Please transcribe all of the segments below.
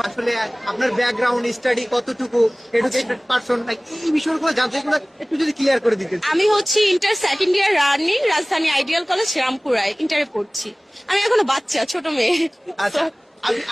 আসলে আপনার background study কতটুকু, এডুকেটেড পারসন, এই বিষয়গুলো জানতে এগুলো একটু যদি ক্লিয়ার করে দিতেন। আমি হচ্ছে ইন্টার সেকেন্ড ইয়ার রানিং রাজধানী আইডিয়াল কলেজ রামপুরায় ইন্টারে পড়ছি। আমি এখনো বাচ্চা, ছোট মেয়ে। আচ্ছা,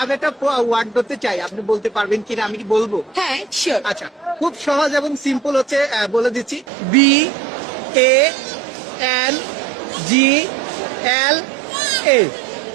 আমি একটা ওয়ার্ড ধরতে চাই, আপনি বলতে পারবেন কিনা, আমি কি বলবো? হ্যাঁ, শিওর। আচ্ছা, খুব সহজ এবং সিম্পল হচ্ছে, বলে দিচ্ছি, BANGLA।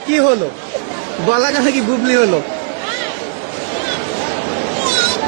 কি হলো? বলাকা নাকি বুবলি হলো?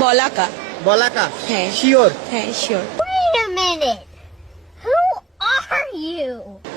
বলাকা। বলাকা? হ্যাঁ। শিওর? হ্যাঁ, sure. Wait a minute. Who are you?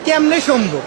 কেমনে সম্ভব?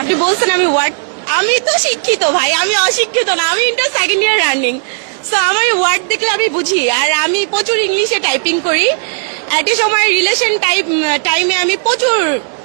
আপনি বলছেন আমি ওয়ার্ড, আমি তো শিক্ষিত ভাই, আমি অশিক্ষিত না। আমি inter second year running, so আমার ওয়ার্ড দেখলে আমি বুঝি। আর আমি প্রচুর ইংলিশে টাইপিং করি। একটা সময় রিলেশন টাইমে আমি প্রচুর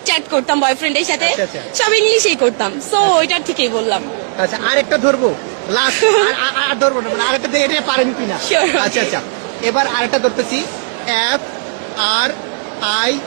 চ্যাট করতাম বয়ফ্রেন্ডের সাথে, আচ্ছা, আচ্ছা। সব ইংলিশেই করতাম। সো ওইটার থেকেই বললাম। আচ্ছা, আরেকটা ধরবো, লাস্ট। আর ধরবো না, মানে আরেকটা দেখে এটা পারেন কিনা। Sure, okay. আচ্ছা আচ্ছা, এবার আরেকটা ধরতেছি, FRIEND।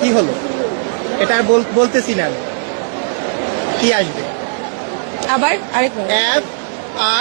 কি হলো? এটা আর বলতেছি না আমি। কি আসবে? আবার আরেকবার।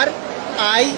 FRIEND।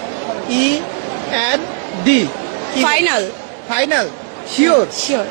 Final. Final? Sure? Sure,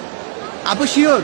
আপু শিওর?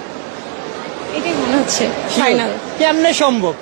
এটাই মনে হচ্ছে ফাইনাল। কেমনে সম্ভব?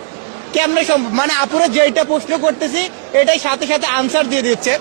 কেমনে সম্ভব? মানে আপুরে যেটা প্রশ্ন করতেছি এটাই সাথে সাথে আনসার দিয়ে দিচ্ছে।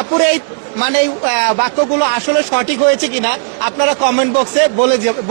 আপুর এই মানে এই বাক্যগুলো আসলে সঠিক হয়েছে কিনা আপনারা কমেন্ট বক্সে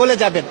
বলে যাবেন।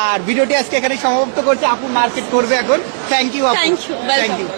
আর ভিডিওটি আজকে এখানে সমাপ্ত করছে। আপু মার্কেট করবে এখন। থ্যাংক ইউ আপু। Thank you, welcome. Thank you.